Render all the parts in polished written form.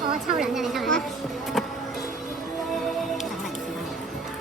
我抽兩隻，你抽兩隻。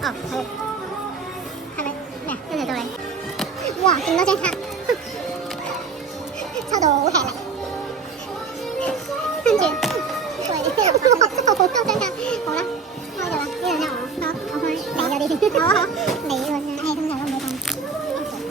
哦，係咪咩啊？跟住到你。哇，咁多張卡，抽到好吃力。跟住，哇，真係好多張卡。好啦，開咗啦，呢兩隻我開你嗰啲先。好好，你嗰隻，通常都唔會咁。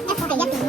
F 係1點啊。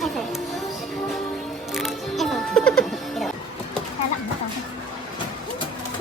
F 點，跟住 F。睇下甩唔甩到先。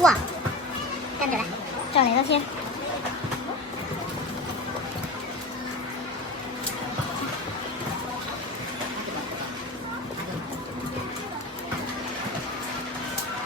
哇！跟住咧，再嚟多次。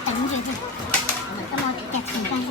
頂住先，咁我夾前間先。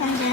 跟住咧，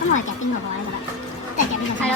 咁我係夾邊個好啊？你覺得？即係夾邊個？係咯。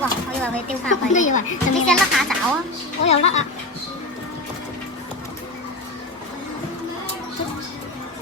哇！我以為佢丟翻去，都以為仲要先甩下爪啊！我又甩啊！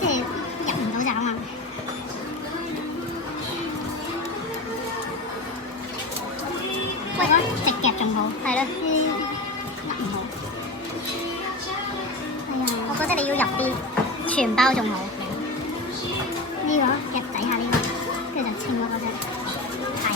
即係入唔到爪啊！喂，直夾仲好，係咯，啲甩唔好。哎呀，我覺得你要入啲，全包仲好。呢個夾底下呢個，跟住就清咗嗰隻。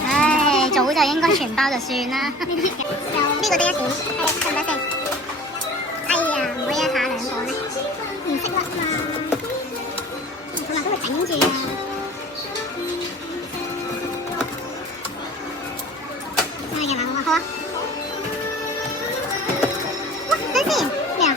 唉，早就應該全包就算啦。呢個得1點，係咪先？哎呀，唔可以一下兩個咧，唔識甩嘛。同埋都會頂住啊。係咪嘅嘛？好啊。哇，等先咩啊？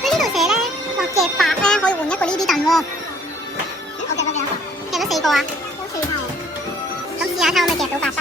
佢呢度寫咧話夾8咧可以換一個呢啲凳喎。我夾咗幾多？夾咗4個啊？有4個。咁試下睇可唔可以夾到8包？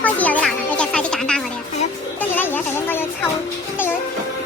開始有啲難啦，你夾細啲簡單嗰啲啊。係咯。跟住咧，而家就應該要抽，即係要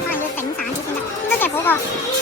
可能要整散啲先得。應該夾嗰個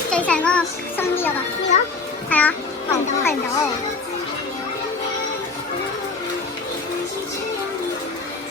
最上嗰個鬆啲嗰個。呢個？係啊。去唔到，去唔到。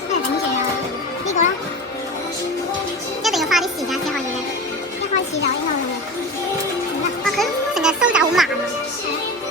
咩頂住啊？呢個啦，一定要花啲時間先可以嘅。一開始就應該會。哇！佢成日收爪好慢啊。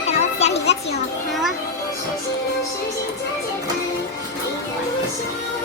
係我試下撩一次喎。好啊。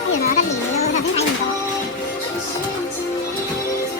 原來有得撩，頭先睇唔到。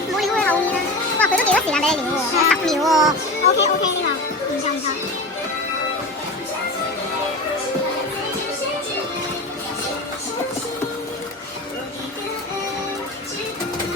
唔好撩去後面啦。哇！佢都幾多時間俾你撩喎，10秒喎。OK 呢個，唔錯唔錯。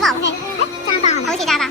哇 OK，揸吧，好似揸吧。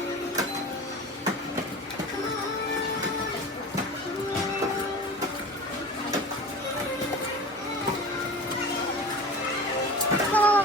哇！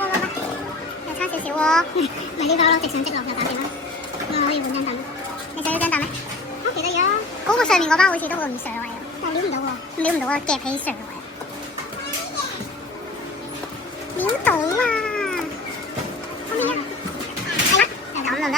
又差少少喎，咪呢個咯，直上直落就搞掂啦。我可以換張凳，你想要張凳咩？啊，幾得意啊！嗰個上面嗰包好似都會唔上位喎，但係撩唔到喎，撩唔到啊，夾起上位。撩到啊！後面啊！係啦，就咁得唔得？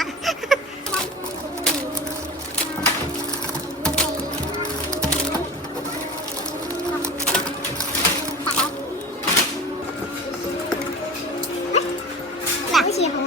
嗱，好似好唔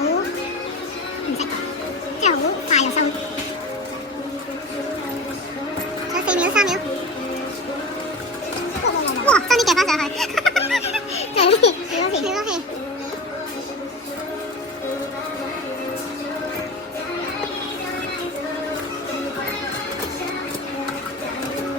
識，即係好快又收。仲有4秒、3秒。哇！爭啲夾翻上去。再多次。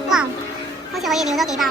哇！好似可以撩多幾包喎。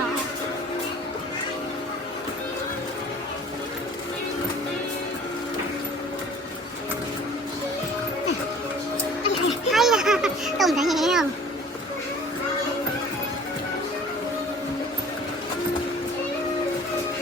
都唔緊要。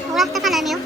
好啦，得翻2秒。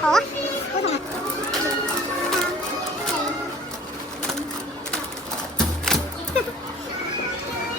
好啊，好痛啊！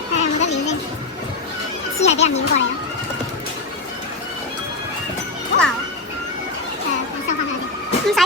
睇下有冇得撩先，先係俾人撩過嚟咯。哇！我收翻佢先，唔使啊，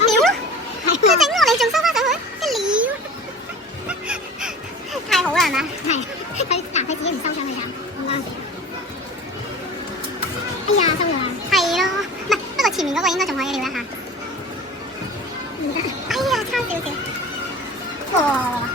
撩咯，佢整落嚟仲收翻上去，一撩，太好啦係嘛？係，佢自己唔收上去咋，唔關事。哎呀，收咗啦，係咯，唔係，不過前面嗰個應該仲可以撩一下。唔得，哎呀，差少少。哇！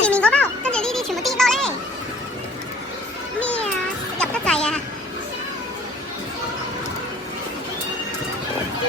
前面嗰包，跟住呢啲全部跌落嚟。咩啊？入得滯啊！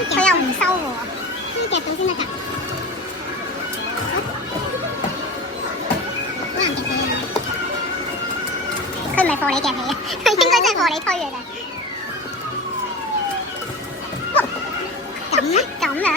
佢又唔收喎，呢夾到先得㗎。好難夾起啊！佢唔係貨你夾起啊，佢應該真係貨你推嘅啫。哇！咁樣？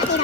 我知道。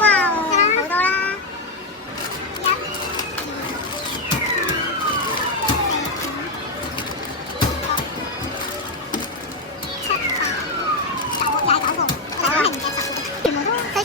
哇！好多啦！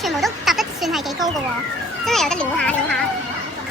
全部都搭得算係幾高嘅喎，真係有得撩下。佢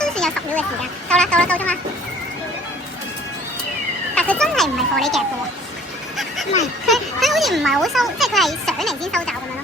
都算有10秒嘅時間，夠啦啫嘛。但佢真係唔係貨你夾嘅喎，唔係佢好似唔係好收，即係佢係上嚟先收爪咁樣咯。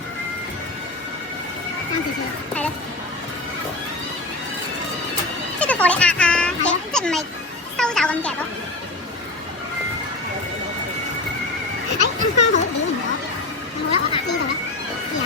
啱少少，係咯，即係佢貨你壓嘅，即係唔係收爪咁夾咯。啱啱好撩唔咗，有冇咧？我壓呢度咧，試下。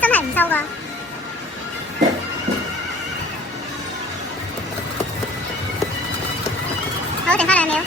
真係唔收㗎，好，剩翻2秒，呢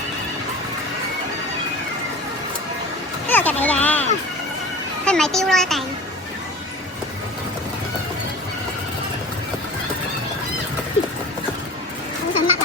度夾你嘅，佢唔係標咯一定。好想甩啊！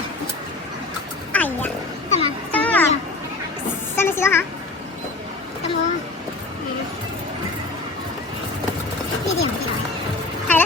哎呀，得嘛？得啊！使唔使試多下？有冇啊？呢啲又唔知道，係咧，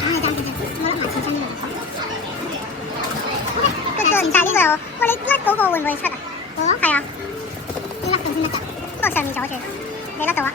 等陣，我甩埋刺身呢度。唔帶呢個又，喂你甩嗰個會唔會出啊？係啊，要甩到先得㗎。不過上面阻住，你甩到啊？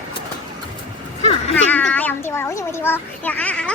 係啊，又唔跌喎，好似會跌喎，你話壓啦。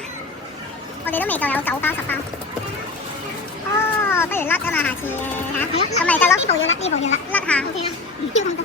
我哋都未夠有9包10包。哦，不如甩啊嘛，下次嚇，咁咪得咯。呢部要甩下。OK 啦，唔要咁多。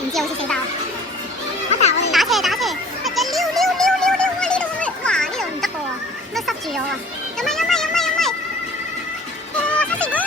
唔知好似4包啊！我哋打斜，撩！哇！呢度會唔會？哇！呢度唔得嘅喎，都塞住咗喎。有咪？哇！35蚊！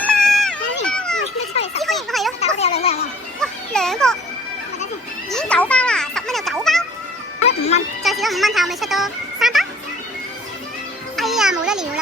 呢個亦係咯，但係我哋有2個人喎。哇！2個，等陣先，已經9包啦，10蚊有9包，5蚊，再試多5蚊睇可唔可以出到3包？哎呀，冇得料啦，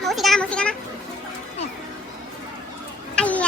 冇時間啦。哎呀，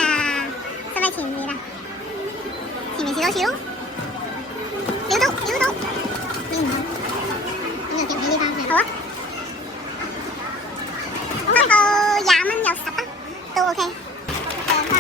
使唔使前面啊？前面試多次咯，撩到，撩唔到，咁就夾起呢包，好啊。得到20蚊有10包，都 OK。2包，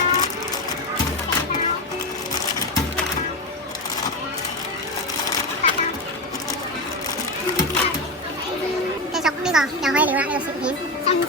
繼續呢個又可以撩啦，呢個薯片，真嘅。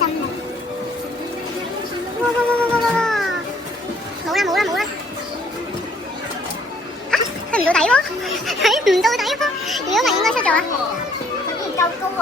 哇！冇啦。佢唔到底喎，睇唔到底喎。如果咪應該出咗啊？佢唔夠高啊！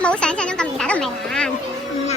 冇想象中咁易打，都唔係難，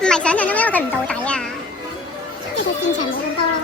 唔係想象中，因為佢唔到底啊。即係佢線長冇咁多咯。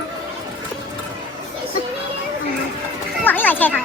哇！呢個係斜台喎。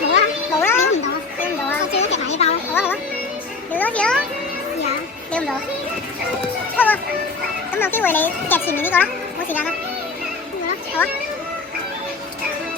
冇啦，撩唔到啊！我最多夾埋呢包咯。好啊，撩多次咯。撩唔到，咁有機會你夾前面呢個啦，冇時間啦，呢個啦，好啊。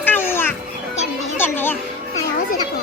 哎呀，夾唔起啊，但係好似得喎，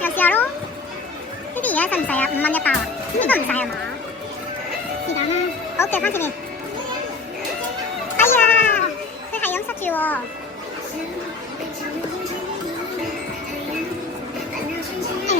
又試下咯。呢啲而家使唔使啊？5蚊1包啊？應該唔使係嘛？是但啦，好夾翻前面。哎呀，佢係咁塞住喎。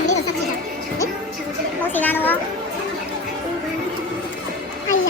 呢度塞住咗。冇時間咯喎！哎呀，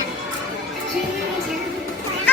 呢個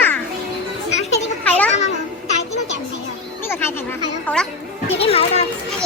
係咯，啱啱好，但係點解夾唔起啊？呢個太平啦，係咯，好啦，自己買個1、2、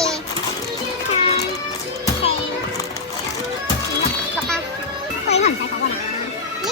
3、4、5、6、6包，不過應該唔使講㗎嘛。撩，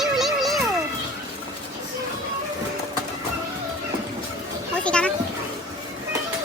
冇時間啦，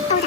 到爪。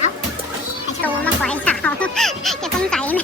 嘅公仔咩？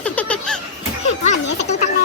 可能嘢食都得咧。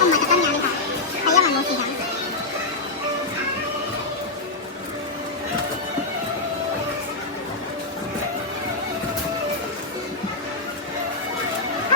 我唔係特登㗎呢個，係因為冇時間。啊，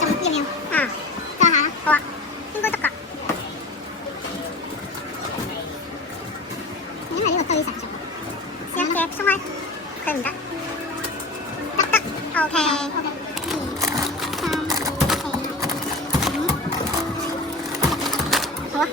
仲要唔要？啊，再下啦，好啊，應該得㗎。因為呢個堆實咗，試一隻鬆開，佢唔得，得，OK，好嘅，好啊，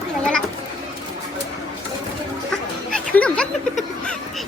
呢個要甩，咁都唔得，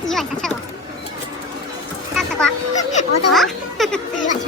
以為實出喎，得啩，我都以為出，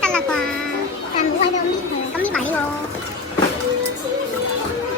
得啦啩，但係冇喺度搣佢，咁搣埋呢個咯，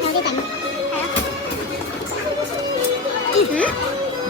有啲整。定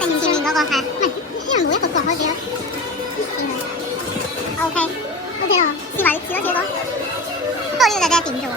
唔見面嗰個係，唔係因為每一個角開幾多？OK 喎，試埋試多幾多？不過呢個就真係點啫喎，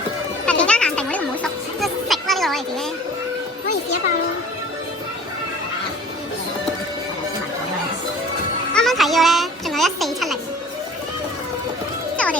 但期間限定喎，呢個唔好熟，即係食啦呢個攞嚟自己，可以試一包咯。啱啱睇咗咧，仲有1470，即係我哋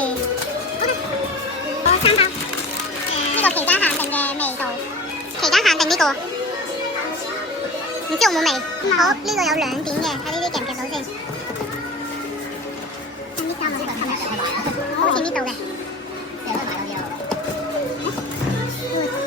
我3包，呢個期間限定嘅味道，期間限定呢個。唔知有冇味？好，呢個有2點嘅，睇呢啲夾唔夾到先。呢三個呢個係咪好似呢度嘅？有得買嗰啲咯。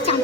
撞開。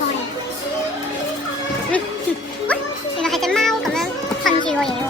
喂，原來係隻貓咁樣困住個嘢喎，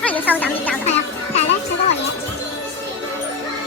可能要收走啲膠。係啊，但係咧佢嗰個嘢，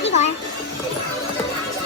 呢個咧，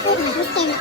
唔係好驚啊。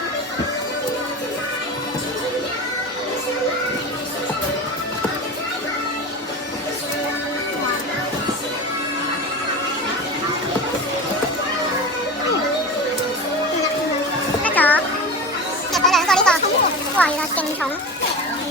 哇！原來勁重，唔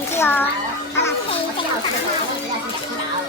知喎。可能氣淨化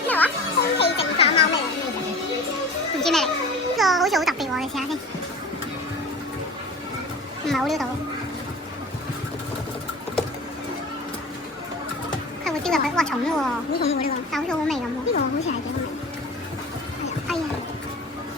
咩話？空氣淨化貓咩嚟？唔知咩嚟？呢個好似好特別喎，你試下先。唔係好撩到。佢會丟入去，哇重喎，好重喎呢個，但好似好味咁喎。呢個好似係幾好味。哎呀，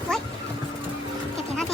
喂，夾其他先。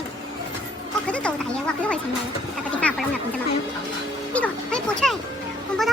哦，佢都到底嘅，哇！佢都可以整味，但係佢跌翻入個窿入邊啫嘛。呢個可以撥出嚟，撥唔撥到？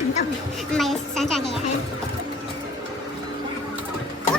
唔到，唔係想像嘅嘢係。哇！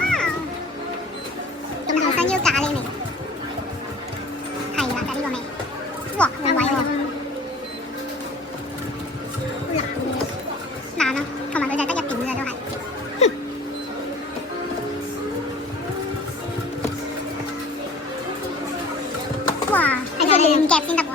仲想要咖喱味，係啦，就呢個味。哇，好味喎！難啊，同埋佢就係得1點嘅都係。哇，係要亂夾先得喎。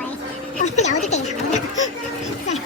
有啲技巧嘅，哎呀，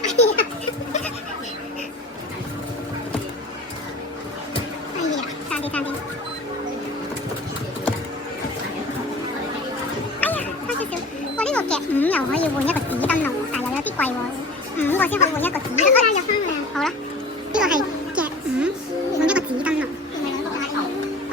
差啲，哎呀，差少少，哇！呢個夾5又可以換一個紙燈籠，但又有啲貴喎，5個先可以換一個紙燈籠。入翻啊，好啦，呢個係夾5換一個紙燈籠，哦，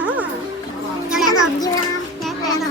有2個唔要啦，兩個，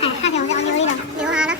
係，下條我要呢度，撩下啦。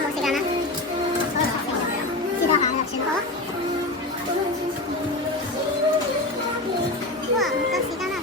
冇時間啦，試多下就算好啦。哇，唔夠時間啦，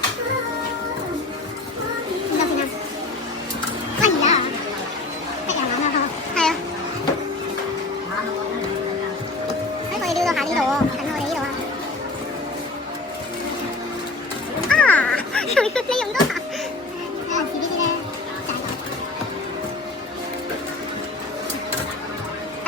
唔夠時間。哎呀，逼人諗啦，係啊。可以撩到下呢度喎，近我哋呢度啊。啊，你用多下，有陣時呢啲咧。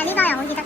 呢包又好似得嘅，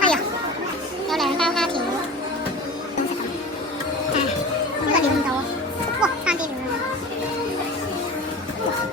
哎呀，有2包蝦條，好食咁，呢個料唔到，哇，差啲料啦，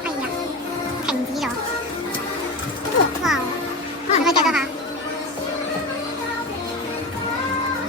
哎呀，停止咗，哇，可能可以計多下，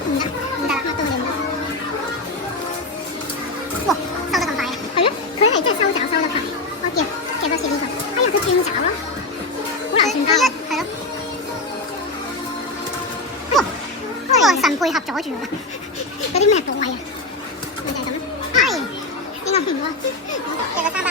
唔得啦，乜都料唔到，哇，收得咁快啊，係咯，佢係真係收爪收得快，我夾多次呢個。哎呀，佢轉爪咯，好難轉交，係咯。哇，神配合阻住喎，嗰啲咩部位啊？咪就係咁，哎，應該唔好，有個300，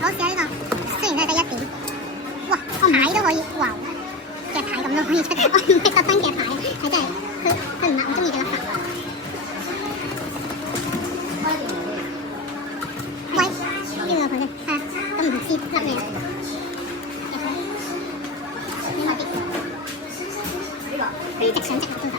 好試下呢個，雖然係得1點，哇，牌都可以，哇，夾牌咁都可以出，我唔係特登夾牌，係真係佢唔係我中意嘅粒牌。喂，呢個佢嘅，係啊，都唔知粒咩。直上直落都得，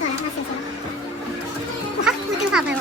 都係啱少少。哇！會丟下佢喎，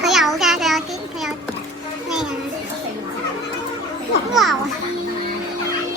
佢有㗎，佢有咩啊？哇！點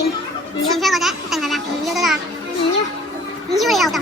唔要槍我啫？定係咩？唔要得啦，唔要你又撳。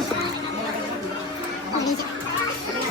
哦呢隻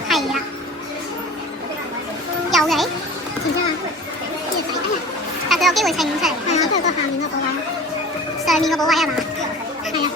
係啦，又嚟前槍啊！呢隻仔，但係佢有機會清出嚟。係啊，都係個下面個寶位，上面個寶位係嘛？係啊。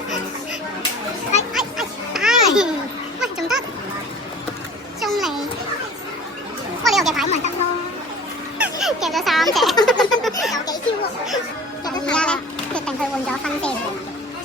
喂，仲得中你，哇！你有嘅牌咪得咯，夾咗3隻，有幾挑喎。而家咧決定佢換咗分先，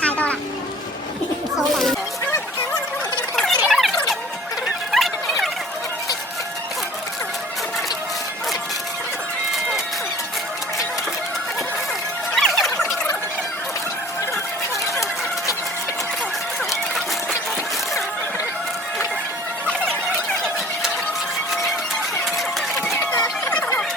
太多啦，數量。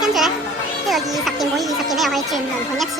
跟住咧，呢個20件每20件咧又可以轉輪盤1次。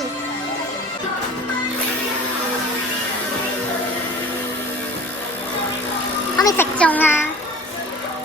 可唔可以直中啊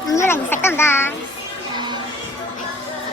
？5要零食得唔得啊？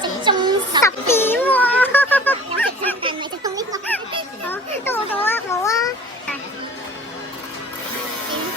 直中10點喎！有直中，但唔係直中呢個。都冇到啊，冇啊。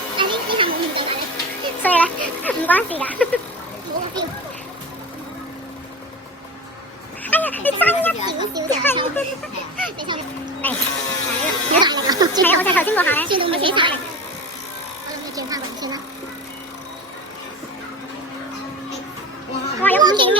呢下冇面俾我咧，所以咧唔關事㗎。冇個標。哎呀，你爭一少少就抽，你抽嚟，好大力啊！係啊，我就頭先嗰下咧，轉到冇扯晒力，我諗你轉翻雲先啦。哇，有5點喎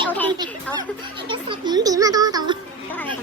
，OK，好，5點啊多到，都係咁。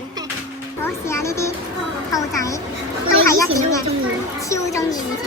好，試下呢啲兔仔，都係1點嘅，超中意以前。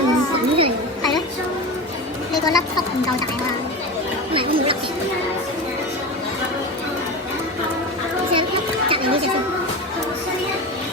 唔粉出嚟，係咯，你個粒粒唔夠大啊嘛。唔係，我冇粒嘅。先夾嚟呢隻先，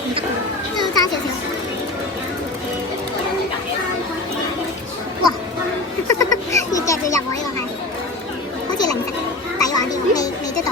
唔得喎，都要揸少少。哇！要夾住入喎呢個係，好似零食抵玩啲喎，未捉到，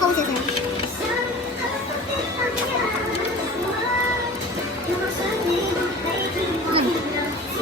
高少少。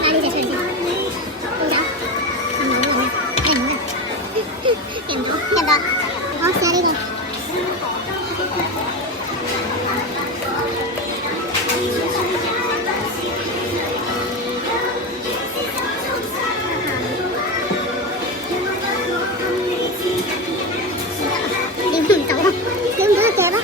拉呢隻出嚟先，高走，咁樣嘅咩？見唔到，見唔到，好試下呢個。點唔到啊？點唔到就夾啦。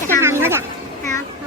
就下面嗰隻，係啊，好，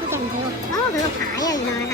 都夾唔到喎。哦，佢個牌啊，原來係。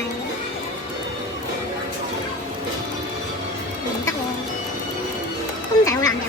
唔得喎，公仔好難夾。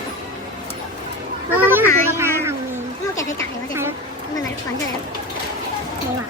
我覺得係啊，咁我夾喺隔離嗰隻，咁咪滾出嚟咯。冇啊，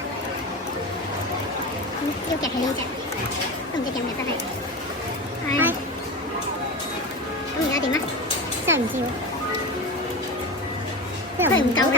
要夾起呢隻，都唔知夾唔夾得係。係。咁而家點啊？真係唔知喎。佢唔夠大。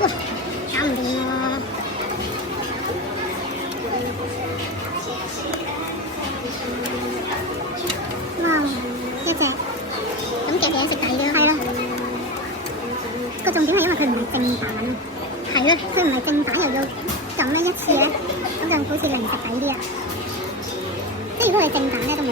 哇，搞唔掂喎！哇，一隻咁夾嘢食底嘅，係咯。個重點係因為佢唔係正版啊，係咯，佢唔係正版又要咁樣一次咧，咁就好似零食底啲啊。即係如果係正版咧都冇，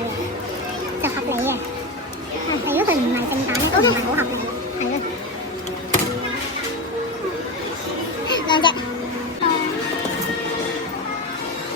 就合理嘅。係，如果佢唔係正版咧，都唔係好合理，係咯。兩隻，一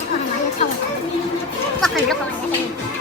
個係買咗抽嘅，哇！佢唔碌落嚟嘅，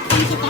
咁接嘅，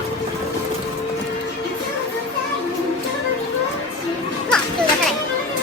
哇！掉咗出嚟，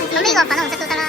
咁呢個粉紅色都得啦。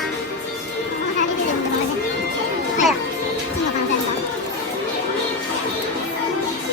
我睇下呢啲你唔用嘅先，係啊，呢個粉紅色，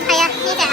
係啊，呢隻啊。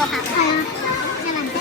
個拍。係啊，一蚊雞。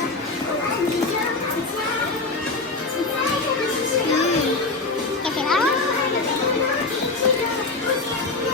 夾皮啦，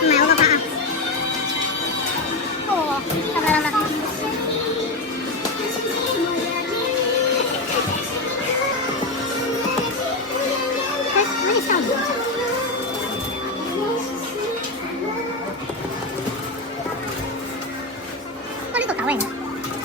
唔係我個拍啊。哦，得啦得啦。好似收唔到。哇！呢個狗嚟㗎，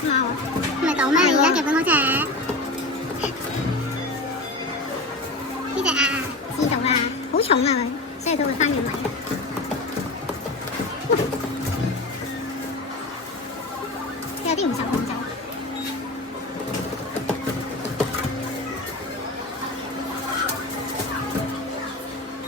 貓啊，唔係狗咩？而家夾緊嗰隻，呢隻啊，知道啦，好重啊佢，所以佢會翻原位。有啲唔受控制。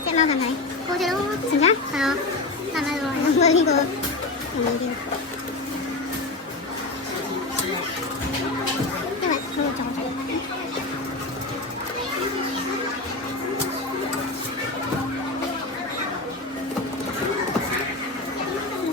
隻貓係咪？過隻咯，前張係啊，慢慢來，因為呢個容易啲。因為佢會撞咗。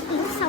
好瘦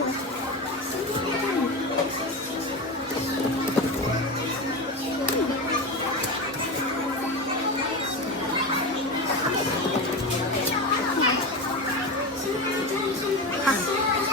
啊！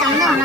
咁都唔攞。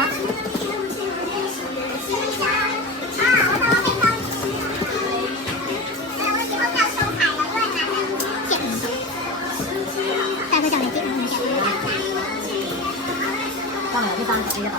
但係佢就嚟跌唔夾。幫我啲單子啊！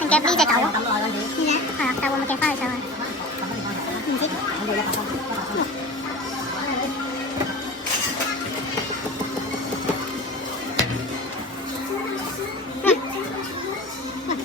定夾呢隻狗？呢隻係啊，但會唔會夾翻佢上去？唔知。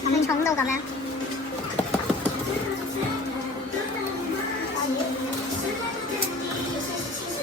咁樣重到咁樣。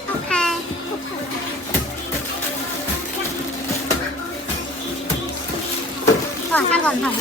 OK。哇，3個唔同嘅，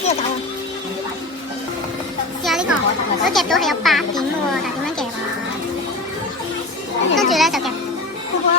呢個狗啊，試下呢個，如果夾到係有8點嘅喎，但係點樣夾啊？跟住咧就夾咕咕咯。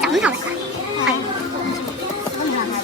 枕頭嚟㗎，係。都唔難睇。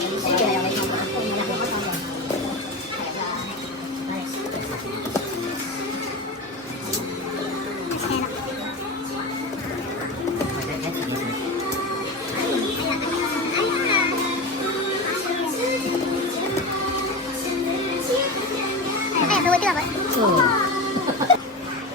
佢會丟入去。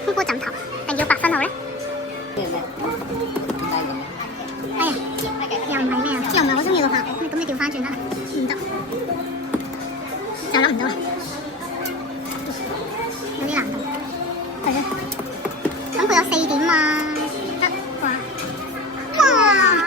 咕咕枕頭，定要8分好咧？哎呀，又唔係咩啊？又唔係我中意個拍，咁你調翻轉啦，唔得，就諗唔到，有啲難度。係啊，咁佢有4點嘛，得啩？哇！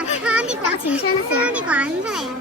慳啲個前槍都試下啲滾出嚟啊！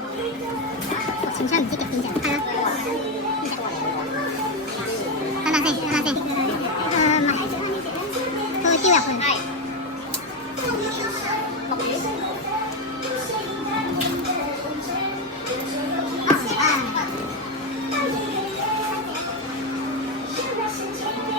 前槍唔知夾邊隻，係啊。等等先，唔係，佢會丟入去。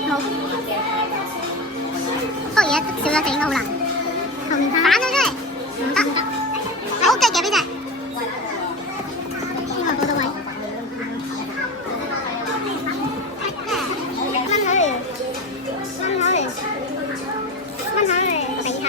冇。不過而家少咗隻應該好難。後面反咗出嚟，唔得。好，繼續夾呢隻。呢個好到位。溫下嚟個鼻涕，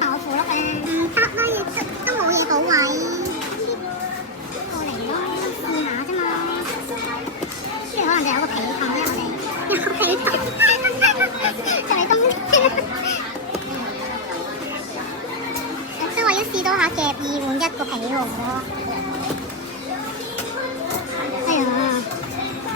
我扶碌咧，唔得啦，亦都冇嘢好位，過嚟咯，試下啫嘛，跟住可能就有個被頭咧，我哋有個被頭，就係冬天，即係為咗試到下夾2換1個被喎，哎呀，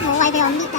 冇位俾我搣啊！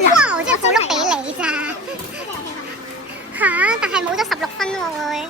哇！我真係好碌俾你咋嚇？但係冇咗16分喎會，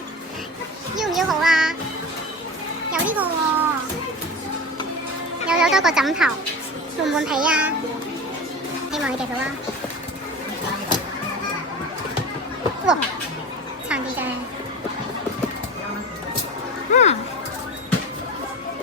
要唔要好啊？有呢個喎，又有多個枕頭，換唔換被啊？希望你夾到啦！哇！差啲啫，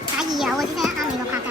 打2有嗰啲啫，啱你個拍㗎，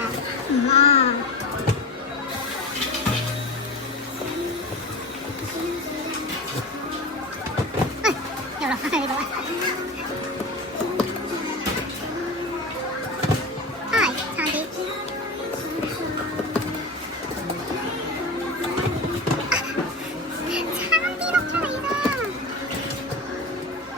唔啱。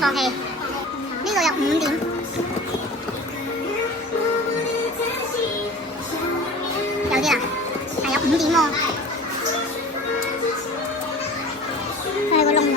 放棄。呢度有5點，有啲難，係有5點喎。佢喺個窿度。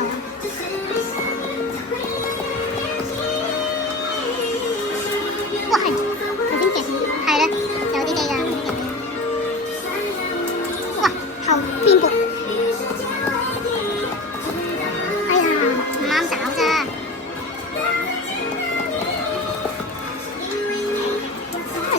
哇係，頭先夾係咧，有啲機㗎，有啲機。哇，後邊撥。哎呀，唔啱找啫。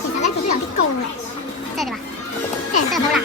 其實咧，佢都有啲高嘅，即係點啊？即係真係好難。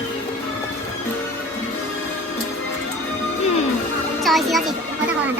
再試多次，我覺得可能得。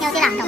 有啲難度。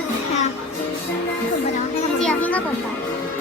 撥唔撥到？唔知啊，應該撥唔到。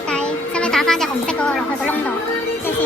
但係使唔使打翻隻紅色嗰個落去個窿度，即係先？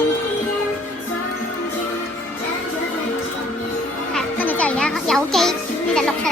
係啊，跟住之後而家有機呢隻碌出嚟，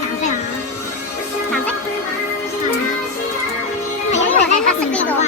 藍色啊，藍色。係啊，因為係黑色呢個啊。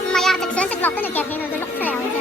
唔係啊，直上直落，跟住夾起佢，佢碌出嚟好似。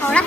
好啦。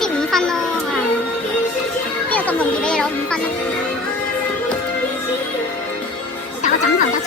5分咯，邊有咁容易俾你攞5分啊？但我枕頭得咗。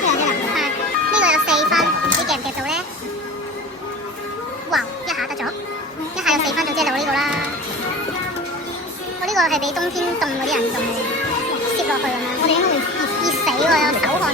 都有啲難睇。呢個有4分，你夾唔夾到咧？哇！一下得咗，一下有4分就即係到呢個啦。我呢個係俾冬天凍嗰啲人用，攝落去咁樣。我哋應該會熱死喎，有手汗。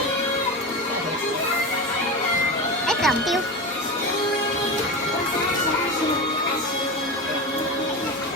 又唔丟，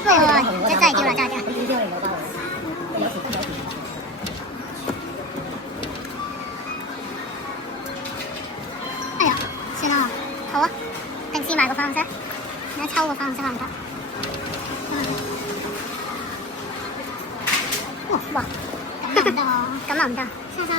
喂，真係丟啦，真係丟。哎呀，算啦，好啊，定試埋個粉紅色，而家抽個粉紅色可唔得？哇，咁又唔得喎，咁又唔得，收收啦。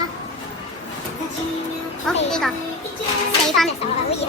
好，呢個4分就可以啦。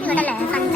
呢個得2分咋？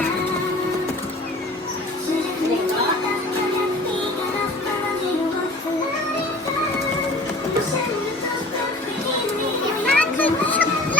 佢出嚟！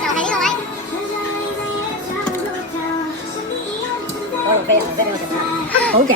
又係呢個位。嗰度飛啊！飛俾我食啦！好嘅。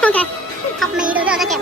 O.K. 合味道都有得夾。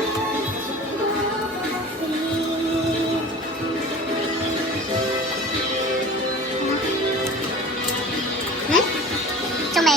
仲未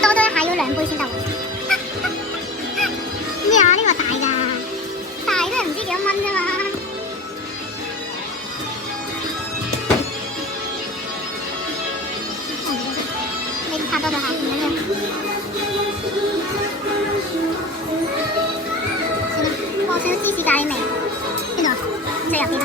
多一下要2杯先得喎。咩啊？呢個大㗎，大都係唔知幾多蚊啫嘛。你拍多咗下唔緊要。我想芝士咖喱味，邊度啊？最入邊啦。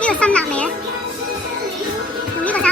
呢個辛辣味咧，用呢個手。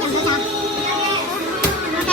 用呢手。OK。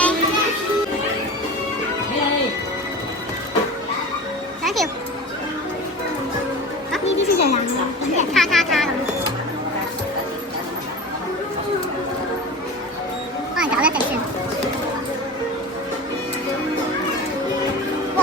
下一條。啊，呢啲先最難㗎，咁嘅咔咔咔咁。可能搞一隻算。喂！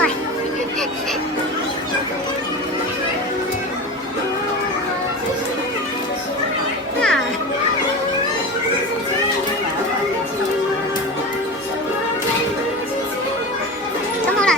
咁可能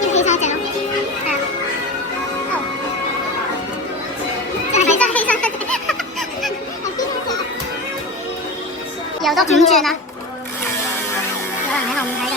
要起晒隻咯，係啊。好，真係真起晒隻，係邊隻？又多5轉啦，有人喺後面睇緊。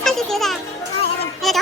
差少少咋，睇咗。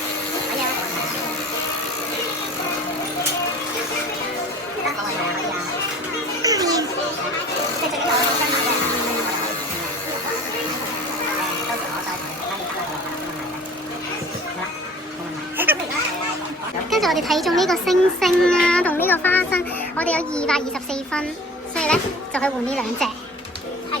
跟住我哋睇中呢個星星啊，同呢個花生，我哋有224分，所以咧就可以換呢兩隻。係，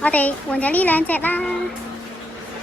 我哋換咗呢兩隻啦，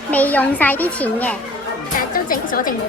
未用晒啲錢嘅，但係都所剩無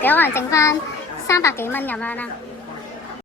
幾，可能剩翻300幾蚊咁樣啦。